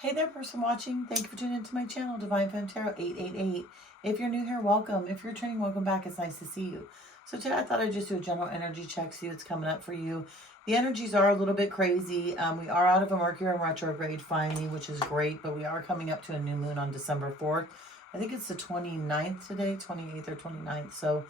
Hey there, person watching. Thank you for tuning into my channel, Divine Femme Tarot 888. If you're new here, welcome. If you're returning, welcome back. It's nice to see you. So today I thought I'd just do a general energy check, see what's coming up for you. The energies are a little bit crazy. We are out of a Mercury in retrograde finally, which is great, but we are coming up to a new moon on December 4th. I think it's the 29th today, 28th or 29th. So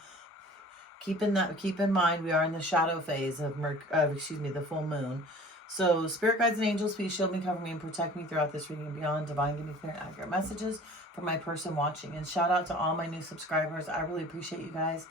keep in mind, we are in the shadow phase of the full moon. So spirit guides and angels, please shield me, cover me, and protect me throughout this reading and beyond. Divine, give me clear and accurate messages for my person watching. And shout out to all my new subscribers. I really appreciate you guys.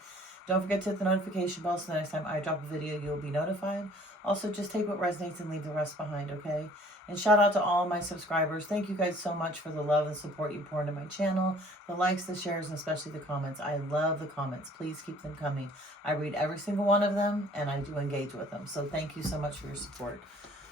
Don't forget to hit the notification bell so the next time I drop a video, you'll be notified. Also, just take what resonates and leave the rest behind, okay? And shout out to all my subscribers. Thank you guys so much for the love and support you pour into my channel. The likes, the shares, and especially the comments. I love the comments. Please keep them coming. I read every single one of them, and I do engage with them. So thank you so much for your support.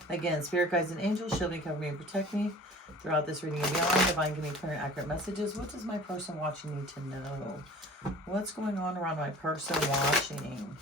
Again, spirit guides and angels, shield me, cover me, and protect me throughout this reading and beyond. Divine, give me clear and accurate messages. What does my person watching need to know? What's going on around my person watching?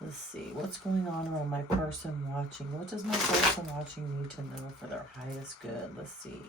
Let's see. What's going on around my person watching? What does my person watching need to know for their highest good? Let's see.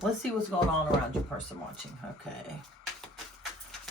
Let's see what's going on around your person watching. Okay.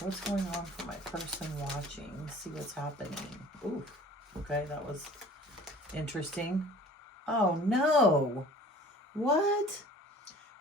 What's going on for my person watching? Let's see what's happening. Ooh. Okay, that was interesting. Oh, no. What?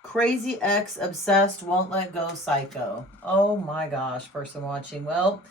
Crazy ex, obsessed, won't let go, psycho. Oh, my gosh, person watching. Well,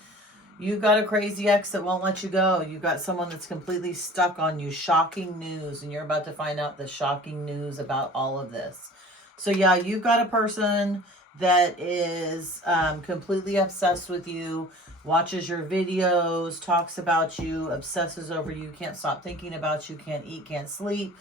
you've got a crazy ex that won't let you go. You've got someone that's completely stuck on you. Shocking news. And you're about to find out the shocking news about all of this. So, yeah, you've got a person that is completely obsessed with you, watches your videos, talks about you, obsesses over you, can't stop thinking about you, can't eat, can't sleep,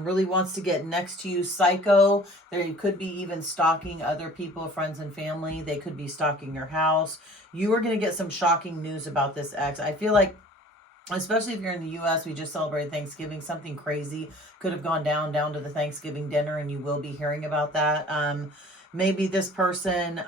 really wants to get next to you, psycho. There could be even stalking other people, friends and family. They could be stalking your house. You are going to get some shocking news about this ex. I feel like, especially if you're in the U.S., we just celebrated Thanksgiving. Something crazy could have gone down to the Thanksgiving dinner, and you will be hearing about that. Maybe this person,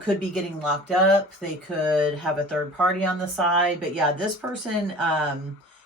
could be getting locked up. They could have a third party on the side. But yeah, this person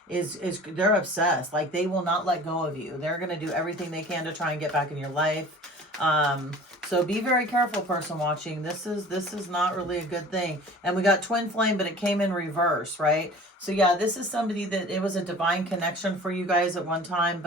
is they're obsessed. Like, they will not let go of you. They're going to do everything they can to try and get back in your life. So be very careful, person watching. This is not really a good thing. And we got twin flame, but it came in reverse, right? So yeah, this is somebody that it was a divine connection for you guys at one time,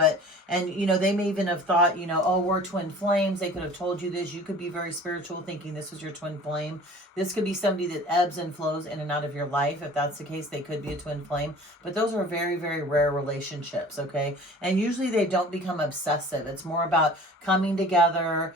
and they may even have thought, oh, we're twin flames. They could have told you this. You could be very spiritual thinking this was your twin flame. This could be somebody that ebbs and flows in and out of your life. If that's the case, they could be a twin flame, but those are very, very rare relationships. Okay. And usually they don't become obsessive. It's more about coming together,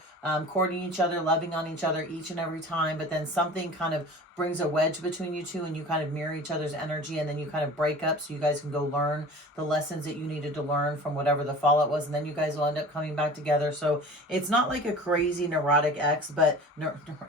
courting each other, loving on each other each and every time, but then something kind of brings a wedge between you two and you kind of mirror each other's energy, and then you kind of break up so you guys can go learn the lessons that you needed to learn from whatever the fallout was, and then you guys will end up coming back together. So it's not like a crazy neurotic ex, but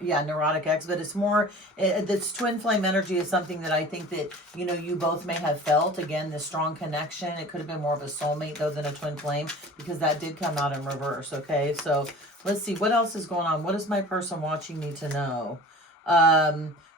neurotic ex, but it's more, this twin flame energy is something that I think that, you both may have felt. Again, this strong connection. It could have been more of a soulmate though than a twin flame, because that did come out in reverse. Okay, so let's see what else is going on. What does my person watching need to know?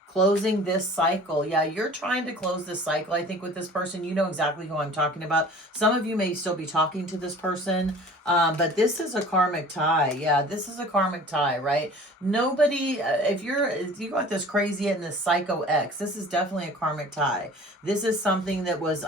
Closing this cycle. Yeah, you're trying to close this cycle. I think with this person, you know exactly who I'm talking about. Some of you may still be talking to this person, but this is a karmic tie. Yeah, this is a karmic tie, right? Nobody, if you got this crazy and this psycho ex, this is definitely a karmic tie. This is something that was,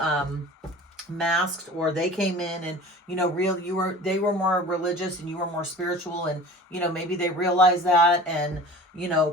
masked, or they came in and they were more religious and you were more spiritual, and maybe they realized that and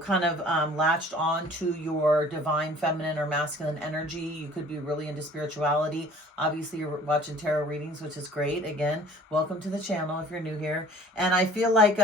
kind of latched on to your divine feminine or masculine energy. You could be really into spirituality. Obviously you're watching tarot readings, which is great. Again, welcome to the channel if you're new here. And I feel like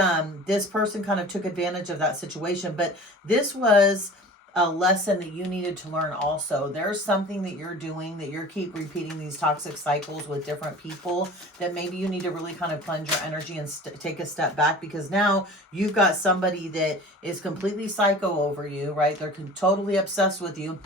this person kind of took advantage of that situation, but this was a lesson that you needed to learn also. There's something that you're doing, that you keep repeating these toxic cycles with different people, that maybe you need to really kind of cleanse your energy and take a step back, because now you've got somebody that is completely psycho over you, right? They're totally obsessed with you.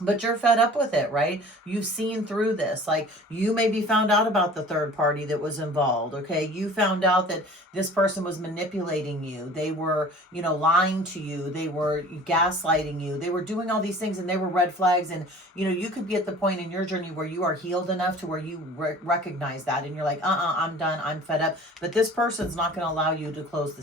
But you're fed up with it, right? You've seen through this. Like, you maybe found out about the third party that was involved, okay? You found out that this person was manipulating you. They were, lying to you. They were gaslighting you. They were doing all these things, and they were red flags. And, you could be at the point in your journey where you are healed enough to where you recognize that. And you're like, I'm done. I'm fed up. But this person's not going to allow you to close the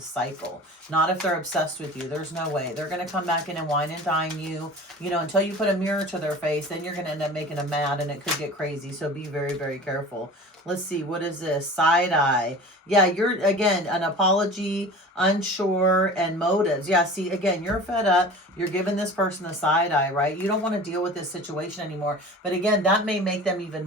cycle. Not if they're obsessed with you. There's no way. They're going to come back in and wine and dine you, until you put a mirror to their face. Then you're going to end up making them mad, and it could get crazy. So be very, very careful. Let's see. What is this? Side eye. Yeah, you're, again, an apology, unsure, and motives. Yeah, see, again, you're fed up. You're giving this person the side eye, right? You don't want to deal with this situation anymore. But again, that may make them even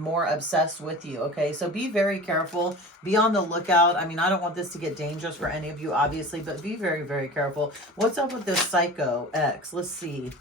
more obsessed with you, okay? So be very careful. Be on the lookout. I mean, I don't want this to get dangerous for any of you, obviously, but be very, very careful. What's up with this Psycho X? Let's see.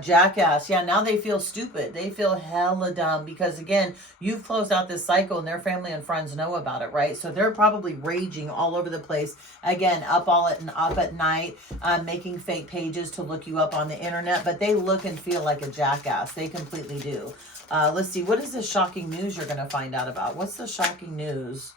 Jackass. Yeah, now they feel stupid. They feel hella dumb because, again, you've closed out this cycle and their family and friends know about it, right? So they're probably raging all over the place. Again, up at night, making fake pages to look you up on the internet, but they look and feel like a jackass. They completely do. Let's see. What is the shocking news you're going to find out about? What's the shocking news?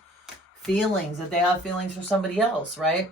Feelings, that they have feelings for somebody else, right?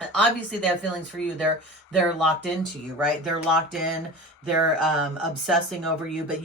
And obviously they have feelings for you. They're locked into you, right? They're locked in. They're obsessing over you, but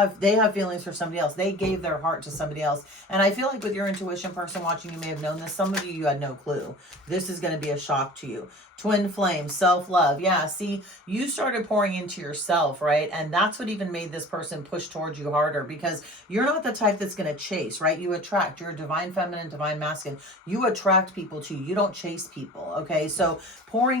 they have feelings for somebody else. They gave their heart to somebody else. And I feel like with your intuition person watching, you may have known this. Some of you had no clue. This is going to be a shock to you. Twin flame, self-love. Yeah, see, you started pouring into yourself, right? And that's what even made this person push towards you harder, because you're not the type that's going to chase, right? You attract. You're a divine feminine, divine masculine. You attract people to you. You don't chase people, okay? So pouring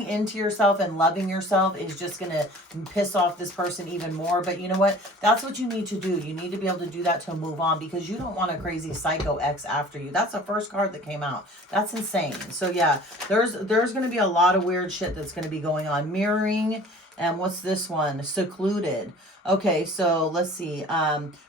into yourself and loving yourself is just going to piss off this person even more. But you know what? That's what you need to do. You need to be able to do that to move on, because you don't want a crazy psycho ex after you. That's the first card that came out. That's insane. So yeah, there's going to be a lot of weird shit that's going to be going on. Mirroring. And what's this one? Secluded. Okay, so let's see.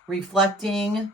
Reflecting,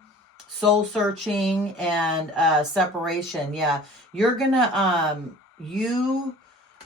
soul searching, and separation. Yeah, you're gonna you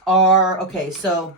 are okay. So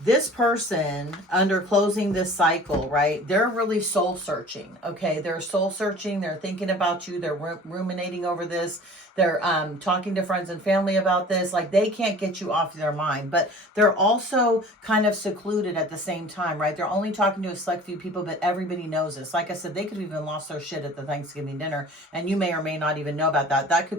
this person, under closing this cycle, right? They're really soul searching. Okay, they're soul searching. They're thinking about you. They're ruminating over this. They're talking to friends and family about this. Like, they can't get you off their mind, but they're also kind of secluded at the same time, right? They're only talking to a select few people, but everybody knows this. Like I said, they could have even lost their shit at the Thanksgiving dinner, and you may or may not even know about that. That could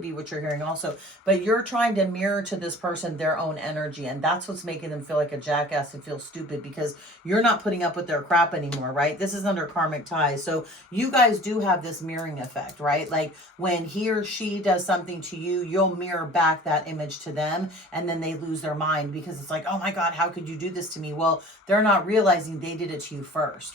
be what you're hearing also. But you're trying to mirror to this person their own energy, and that's what's making them feel like a jackass and feel stupid, because you're not putting up with their crap anymore, right? This is under karmic ties. So you guys do have this mirroring effect, right? Like, when he or she does something to you, you'll mirror back that image to them, and then they lose their mind, because it's like, oh my God, how could you do this to me? Well, they're not realizing they did it to you first,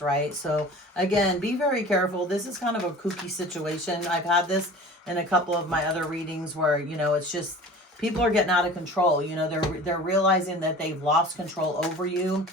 right? So again, be very careful. This is kind of a kooky situation. I've had this in a couple of my other readings where, it's just, people are getting out of control. They're realizing that they've lost control over you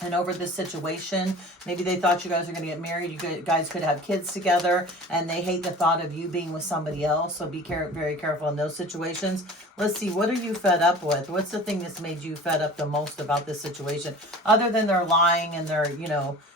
and over this situation. Maybe they thought you guys were going to get married. You guys could have kids together, and they hate the thought of you being with somebody else. So be very careful in those situations. Let's see. What are you fed up with? What's the thing that's made you fed up the most about this situation? Other than their lying and their,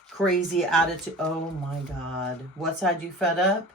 crazy attitude. Oh my God. What's had you fed up?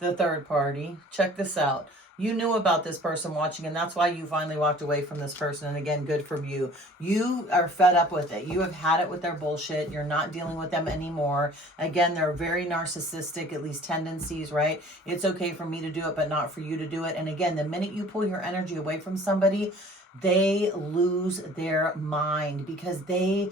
The third party. Check this out. You knew about this person watching, and that's why you finally walked away from this person. And again, good for you. You are fed up with it. You have had it with their bullshit. You're not dealing with them anymore. Again, they're very narcissistic, at least tendencies, right? It's okay for me to do it, but not for you to do it. And again, the minute you pull your energy away from somebody, they lose their mind, because they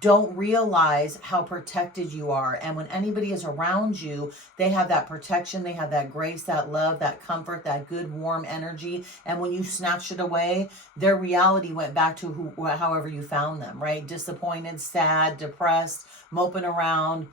don't realize how protected you are. And when anybody is around you, they have that protection, they have that grace, that love, that comfort, that good, warm energy. And when you snatched it away, their reality went back to however you found them, right? Disappointed, sad, depressed, moping around,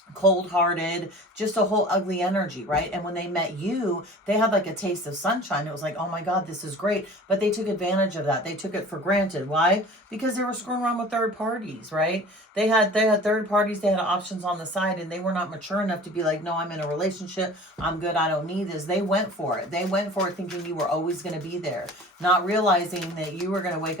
cold-hearted, just a whole ugly energy, right? And when they met you, they had like a taste of sunshine. It was like, oh my God, this is great. But they took advantage of that. They took it for granted. Why? Because they were screwing around with third parties, right? They had third parties, they had options on the side, and they were not mature enough to be like, no, I'm in a relationship, I'm good, I don't need this. They went for it. They went for it thinking you were always going to be there, not realizing that you were going to wake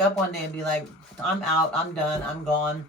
up one day and be like, I'm out, I'm done, I'm gone.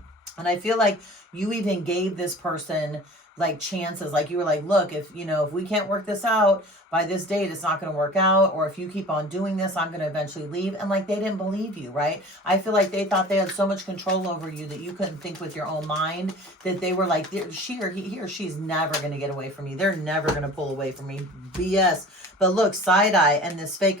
And I feel like you even gave this person like chances. Like you were like, look, if if we can't work this out by this date, it's not going to work out. Or if you keep on doing this, I'm going to eventually leave. And like, they didn't believe you, right? I feel like they thought they had so much control over you that you couldn't think with your own mind, that they were like, he or she's never going to get away from me. They're never going to pull away from me. BS. But look, side eye and this fake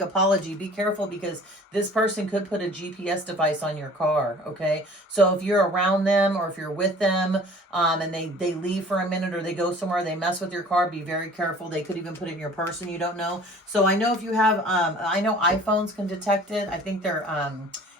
apology, be careful, because this person could put a GPS device on your car, okay? So if you're around them or if you're with them, and they leave for a minute or they go somewhere, they mess with your car, be very careful. They could even put it in your purse and you don't know. So I know if you have, I know iPhones can detect it. I think they're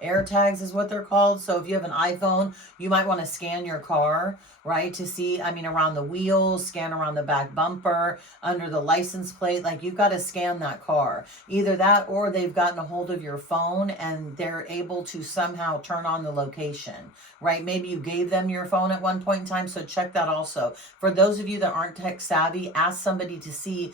air tags is what they're called. So if you have an iPhone, you might want to scan your car, right, to see, around the wheels, scan around the back bumper, under the license plate. Like, you've got to scan that car. Either that, or they've gotten a hold of your phone and they're able to somehow turn on the location, right? Maybe you gave them your phone at one point in time, so check that also. For those of you that aren't tech savvy, ask somebody to see,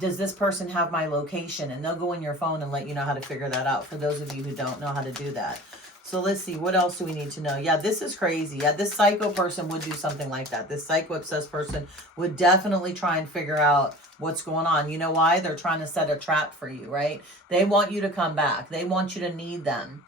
does this person have my location? And they'll go in your phone and let you know how to figure that out, for those of you who don't know how to do that. So let's see, what else do we need to know? Yeah, this is crazy. Yeah, this psycho person would do something like that. This psycho-obsessed person would definitely try and figure out what's going on. You know why? They're trying to set a trap for you, right? They want you to come back. They want you to need them.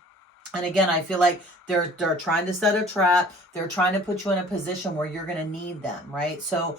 And again, I feel like they're trying to set a trap. They're trying to put you in a position where you're going to need them, right? So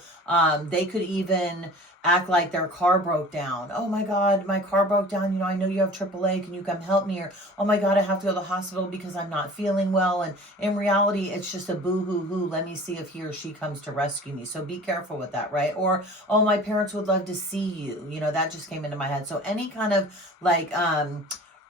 they could even act like their car broke down. Oh my God, my car broke down. I know you have AAA. Can you come help me? Or, oh my God, I have to go to the hospital because I'm not feeling well. And in reality, it's just a boo-hoo-hoo. Let me see if he or she comes to rescue me. So be careful with that, right? Or, oh, my parents would love to see you. That just came into my head. So any kind of like,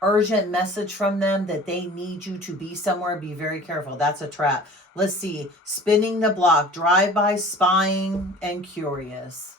urgent message from them that they need you to be somewhere, be very careful. That's a trap. Let's see. Spinning the block, drive-by, spying, and curious.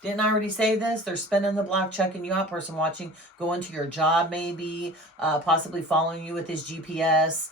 Didn't I already say this? They're spinning the block, checking you out, person watching, going to your job maybe, possibly following you with his GPS,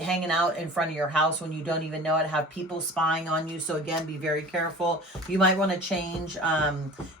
hanging out in front of your house when you don't even know it, have people spying on you. So again, be very careful. You might want to change,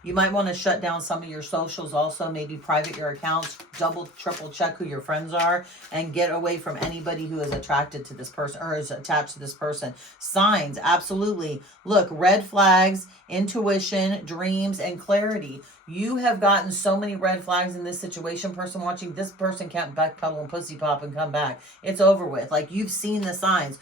you might want to shut down some of your socials also, maybe private your accounts, double, triple check who your friends are, and get away from anybody who is attracted to this person or is attached to this person. Signs, absolutely. Look, red flags, intuition, dreams, and clarity. You have gotten so many red flags in this situation, person watching. This person can't backpedal and pussy pop and come back. It's over with. Like, you've seen the signs.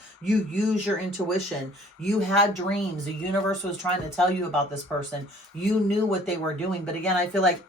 You use your intuition. You had dreams. The universe was trying to tell you about this person. You knew what they were doing. But again, I feel like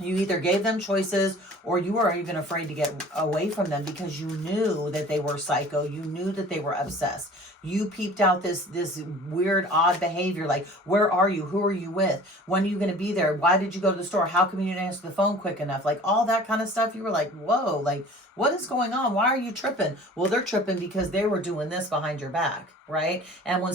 you either gave them choices or you were even afraid to get away from them because you knew that they were psycho. You knew that they were obsessed. You peeped out this weird, odd behavior. Like, where are you? Who are you with? When are you going to be there? Why did you go to the store? How come you didn't answer the phone quick enough? Like, all that kind of stuff. You were like, whoa, like, what is going on? Why are you tripping? Well, they're tripping because they were doing this behind your back, right? And when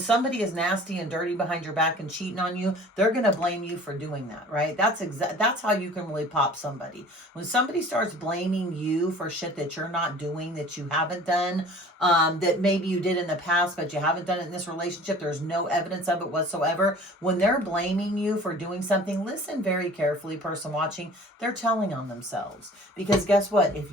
somebody is nasty and dirty behind your back and cheating on you, they're going to blame you for doing that, right? That's how you can really pop somebody. When somebody starts blaming you for shit that you're not doing, that you haven't done, that maybe you did in the past, but you haven't done it in this relationship, there's no evidence of it whatsoever. When they're blaming you for doing something, listen very carefully, person watching. They're telling on themselves. Because guess what? If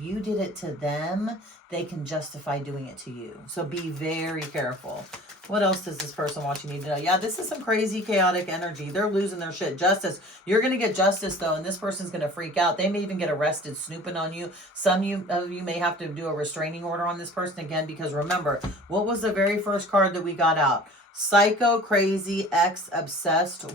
you did it to them, they can justify doing it to you. So be very careful. What else does this person watching need to know? Yeah, this is some crazy, chaotic energy. They're losing their shit. Justice. You're going to get justice, though, and this person's going to freak out. They may even get arrested snooping on you. Some of you may have to do a restraining order on this person again, because remember, what was the very first card that we got out? Psycho, crazy, ex-obsessed,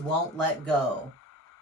won't let go.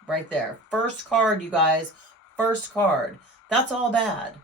Right there. First card, you guys. First card. That's all bad.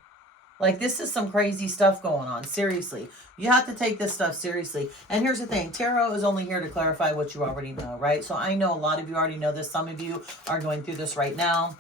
Like, this is some crazy stuff going on. Seriously. You have to take this stuff seriously. And here's the thing. Tarot is only here to clarify what you already know, right? So I know a lot of you already know this. Some of you are going through this right now.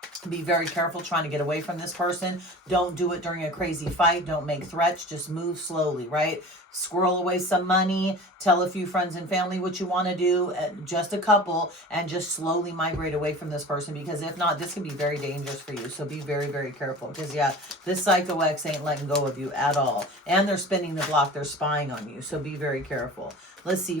Be very careful trying to get away from this person. Don't do it during a crazy fight. Don't make threats. Just move slowly, right? Squirrel away some money. Tell a few friends and family what you want to do. Just a couple. And just slowly migrate away from this person. Because if not, this can be very dangerous for you. So be very, very careful. Because, yeah, this psycho ex ain't letting go of you at all. And they're spinning the block. They're spying on you. So be very careful. Let's see.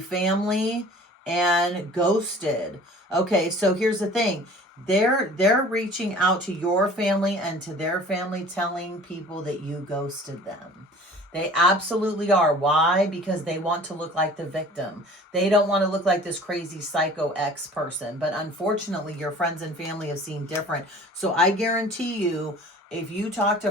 Family and ghosted. Okay, so here's the thing. They're reaching out to your family and to their family, telling people that you ghosted them. They absolutely are. Why? Because they want to look like the victim. They don't want to look like this crazy psycho ex person. But unfortunately, your friends and family have seen different. So I guarantee you, if you talk to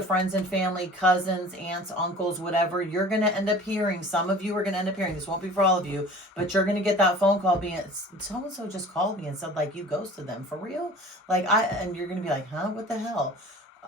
friends and family, cousins, aunts, uncles, whatever, you're going to end up hearing, some of you are going to end up hearing, this won't be for all of you, but you're going to get that phone call being, so-and-so just called me and said, like, you ghosted them. For real? Like, and you're going to be like, huh, what the hell?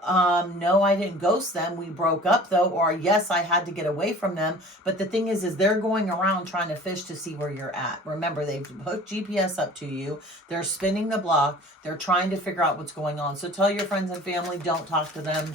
No, I didn't ghost them. We broke up though, or yes, I had to get away from them. But the thing is they're going around trying to fish to see where you're at. Remember, they've hooked GPS up to you. They're spinning the block. They're trying to figure out what's going on. So tell your friends and family, don't talk to them.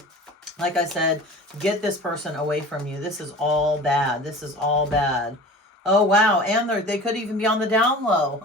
Like I said, get this person away from you. This is all bad. This is all bad. Oh, wow. And they could even be on the down low.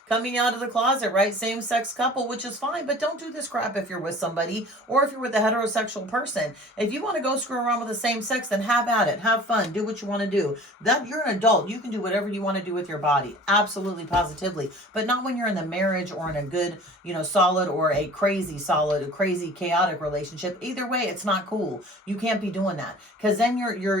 Coming out of the closet, right? Same-sex couple, which is fine, but don't do this crap if you're with somebody or if you're with a heterosexual person. If you want to go screw around with the same sex, then have at it. Have fun. Do what you want to do. That you're an adult. You can do whatever you want to do with your body. Absolutely, positively. But not when you're in the marriage or in a good, solid or a crazy solid, a crazy chaotic relationship. Either way, it's not cool. You can't be doing that because then you're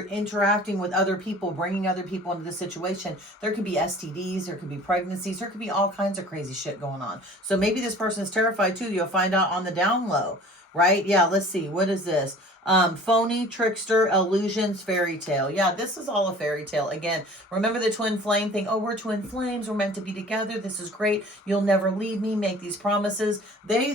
interacting with other people, bringing other people into the situation. There could be STDs, there could be pregnancies, there could be all kinds of crazy shit going on. So maybe this person is terrified too. You'll find out on the down low, right? Yeah, let's see. What is this? Phony, trickster, illusions, fairy tale. Yeah, this is all a fairy tale. Again, remember the twin flame thing? Oh, we're twin flames. We're meant to be together. This is great. You'll never leave me. Make these promises. They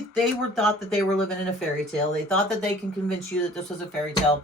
thought that they were living in a fairy tale. They thought that they can convince you that this was a fairy tale.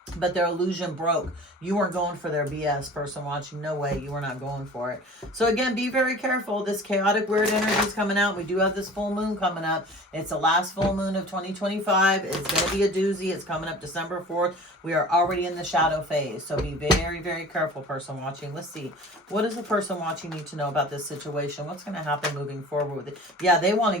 But their illusion broke. You weren't going for their BS, person watching. No way. You were not going for it. So again, be very careful. This chaotic, weird energy is coming out. We do have this full moon coming up. It's the last full moon of 2025. It's going to be a doozy. It's coming up December 4th. We are already in the shadow phase. So be very, very careful, person watching. Let's see. What does the person watching need to know about this situation? What's going to happen moving forward with it? Yeah, they want to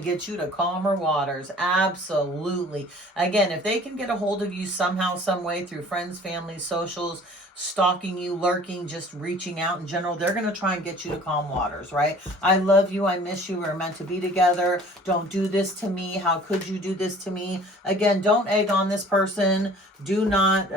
get you to calmer waters. Absolutely. Again, if they can get a hold of you somehow, some way through friends, family, socials, stalking you, lurking, just reaching out in general, they're going to try and get you to calm waters, right? I love you. I miss you. We're meant to be together. Don't do this to me. How could you do this to me? Again, don't egg on this person. Do not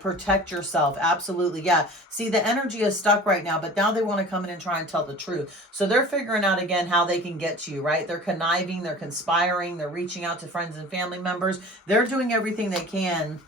protect yourself. Absolutely. Yeah. See, the energy is stuck right now, but now they want to come in and try and tell the truth. So they're figuring out again how they can get you, right? They're conniving, they're conspiring, they're reaching out to friends and family members. They're doing everything they can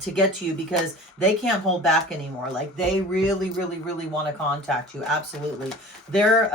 to get to you because they can't hold back anymore. Like they really, really, really want to contact you. Absolutely. Their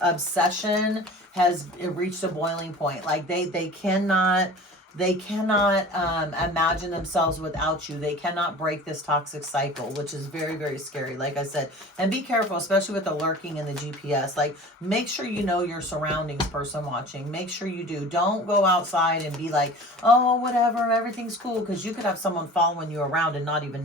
obsession has reached a boiling point. Like they cannot imagine themselves without you. They cannot break this toxic cycle, which is very, very scary. Like I said, and be careful, especially with the lurking and the GPS. Like make sure you know your surroundings, person watching. Make sure you do. Don't go outside and be like, oh, whatever, everything's cool. Because you could have someone following you around and not even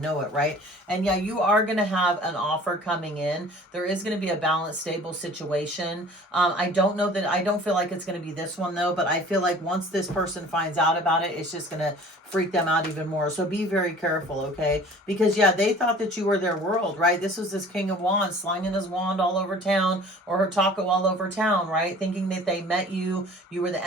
know it, right? And yeah, you are going to have an offer coming in. There is going to be a balanced, stable situation. I don't feel like it's going to be this one though, but I feel like once this person finds out about it, it's just gonna freak them out even more. So be very careful, okay? Because yeah, they thought that you were their world, right? This was this King of Wands slinging his wand all over town, or her taco all over town, right? Thinking that they met you, you were the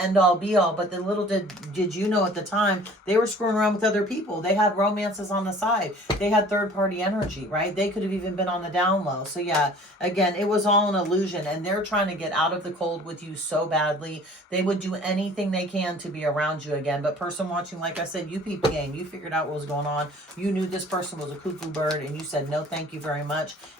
end all be all. But the little did you know at the time, they were screwing around with other people. They had romances on the side. They had third party energy, right? They could have even been on the down low. So yeah, again, it was all an illusion, and they're trying to get out of the cold with you so badly. They would do anything they can to be around you again. But person watching, like I said, you peeped the game. You figured out what was going on. You knew this person was a cuckoo bird, and you said no thank you very much.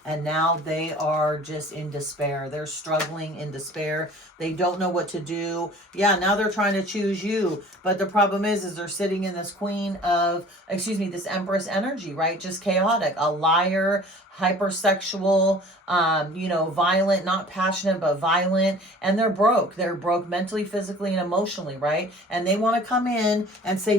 And now they are just in despair. They're struggling in despair. They don't know what to do. Yeah, now they're trying to choose you. But the problem is they're sitting in this this Empress energy, right? Just chaotic. A liar, hypersexual, violent, not passionate, but violent. And they're broke. They're broke mentally, physically, and emotionally, right? And they want to come in and say,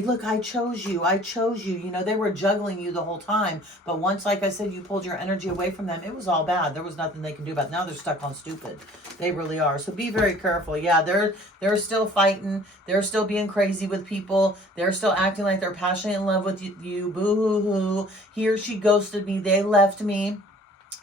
look, I chose you. I chose you. They were juggling you the whole time. But once, like I said, you pulled your energy away from them, it was all bad. There was nothing they can do about it. Now they're stuck on stupid. They really are. So be very careful. Yeah, they're still fighting. They're still being crazy with people. They're still acting like they're passionately in love with you. Boo-hoo-hoo. He or she ghosted me. They left me.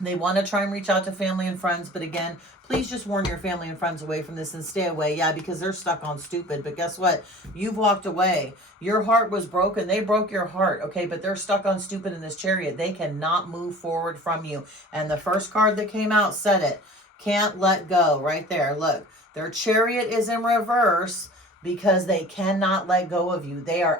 They want to try and reach out to family and friends, but again, please just warn your family and friends away from this and stay away. Yeah, because they're stuck on stupid. But guess what? You've walked away. Your heart was broken. They broke your heart, okay? But they're stuck on stupid in this Chariot. They cannot move forward from you. And the first card that came out said it. Can't let go. Right there. Look. Their Chariot is in reverse because they cannot let go of you. They are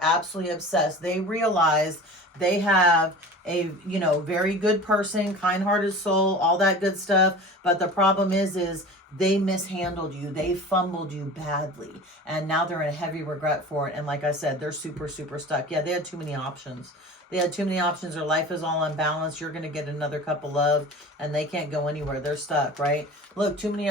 absolutely obsessed. They realize they have a, you know, very good person, kind-hearted soul, all that good stuff. But the problem is they mishandled you. They fumbled you badly. And now they're in heavy regret for it. And like I said, they're super, super stuck. Yeah, they had too many options. They had too many options. Their life is all unbalanced. You're going to get another cup of love, and they can't go anywhere. They're stuck, right? Look, too many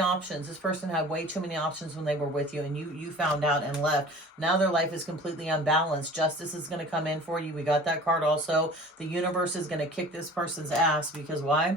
options. This person had way too many options when they were with you, and you found out and left. Now their life is completely unbalanced. Justice is going to come in for you. We got that card also. The universe is going to kick this person's ass because why?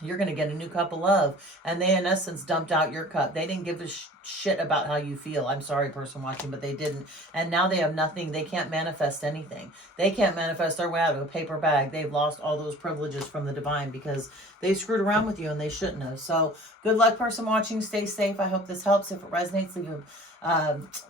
You're going to get a new cup of love. And they, in essence, dumped out your cup. They didn't give a shit about how you feel. I'm sorry, person watching, but they didn't. And now they have nothing. They can't manifest anything. They can't manifest their way out of a paper bag. They've lost all those privileges from the divine because they screwed around with you and they shouldn't have. So good luck, person watching. Stay safe. I hope this helps. If it resonates,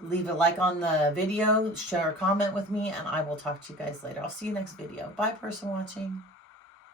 leave a like on the video, share a comment with me, and I will talk to you guys later. I'll see you next video. Bye, person watching.